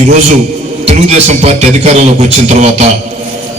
ఈరోజు తెలుగుదేశం పార్టీ అధికారంలోకి వచ్చిన తర్వాత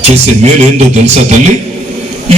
చేసే మేలు ఏందో తెలుసా తల్లి?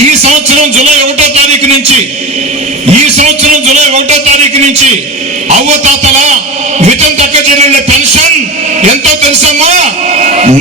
ఈ సంవత్సరం జూలై 1వ తారీఖు నుంచి అవ్వతాతల వితంతక్క చెల్లెళ్ళ పెన్షన్ ఎంతో తెలుసమ్మా?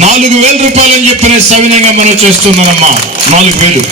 4,000 రూపాయలు అని చెప్పిన సవినంగా మనం చేస్తున్నానమ్మా. 4,000.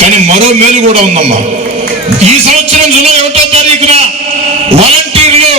కానీ మరో మేలు కూడా ఉందమ్మా. ఈ సంవత్సరం జూలై 1వ తారీఖున వాలంటీర్లు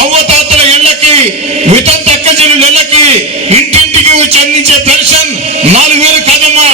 అవ్వతాతల ఇళ్లకి, వితంతక్క చెల్లెళ్ళ ఇళ్లకి ఇంటింటికి వచ్చి అందించే పెన్షన్ 4,000 కాదమ్మా,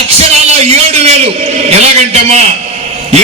అక్షరాల 7,000. ఎలాగంటమ్మా,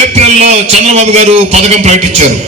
ఏప్రిల్లో చంద్రబాబు గారు పథకం ప్రకటించారు.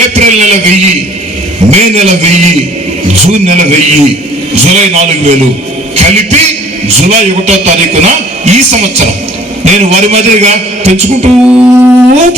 ఏప్రిల్ నెల 1,000, మే నెల 1,000, జూన్ నెల 1,000, జూలై 4,000 కలిపి జూలై 1వ తారీఖున ఈ సంవత్సరం. నేను వారి మాదిరిగా పెంచుకుంటూ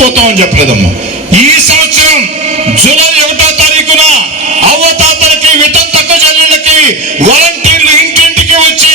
పోతామని చెప్పలేదమ్మా. ఈ సంవత్సరం జూలై 1వ తారీఖున అవ్వతాతలకి, వితంతక్క చెల్లెళ్ళకి వాలంటీర్లు ఇంటింటికి వచ్చి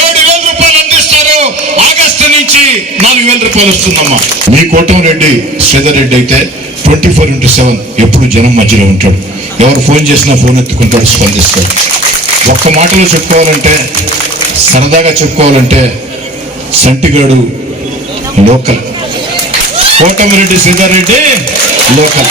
7,000 రూపాయలు అందిస్తారు. ఆగస్టు నుంచి 4,000 రూపాయలు వస్తుందమ్మా. మీ కోటంరెడ్డి శ్రీధర్ రెడ్డి అయితే 24/7 ఎప్పుడు జనం మధ్యలో ఉంటాడు. ఎవరు ఫోన్ చేసినా ఫోన్ ఎత్తుకుంటాడు, స్పందిస్తాడు. ఒక్క మాటలో చెప్పుకోవాలంటే, సరదాగా చెప్పుకోవాలంటే, సంటిగాడు local, Kotamreddy Sridhar Reddy local.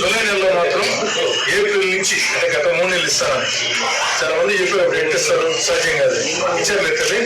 July నెలలో మాత్రం ఏప్రిల్ నుంచి అంటే గత 3 నెలలు ఇస్తారని చాలా మంది చెప్పారు. అప్పుడు ఎంత ఇస్తారు? సహజం కాదు. ఇచ్చారు లెక్కది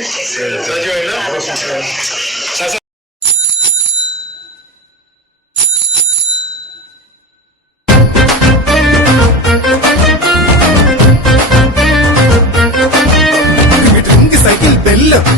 సహజమైనా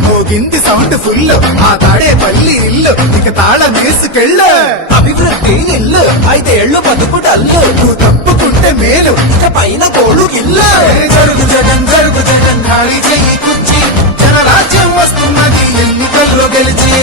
మోగింది సౌండ్ ఫుల్, ఆ తాడే పల్లి ఇల్లు, ఇక తాళ వేసుకెళ్ళు. అభివృద్ధి ఇల్లు 5 ఏళ్ళు బతుకు డల్లు, నువ్వు తప్పుకుంటే మేలు, ఇక పైన కోడు ఇల్లు. జరుగు జగన్ ఖాళీ చెయ్యి కుర్చీ, జనరాజ్యం వస్తున్నది ఎన్నికల్లో గెలిచి.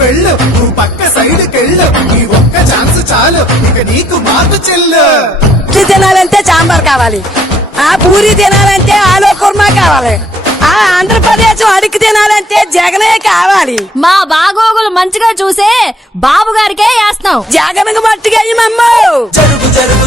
వెళ్ళు నువ్వు పక్క సైడ్కెళ్ళు, ఈ ఒక్క ఛాన్స్ చాలు, ఇక నీకు మార్పు చెల్లు. తినాలంటే సాంబార్ కావాలి, ఆ పూరి తినాలంటే ఆలు కుర్మా కావాలి, ఆ ఆంధ్రప్రదేశ్ అడిగి తినాలంటే జగనే కావాలి. మా బాగోగులు మంచిగా చూసే బాబు గారికే వేస్తాం. జగన్ మట్టిగా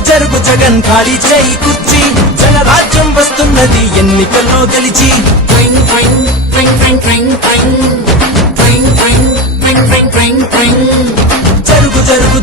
జరుగు జగన్ ఖాళీ చేయి కుర్చీ, జనరాజ్యం వస్తున్నది ఎన్నికల్లో గెలిచి.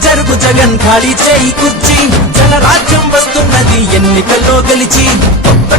జరుగు జగన్ ఖాళీ చేయి కుర్చీ, జనరాజ్యం వస్తున్నది ఎన్నికల్లో గెలిచి. కొత్త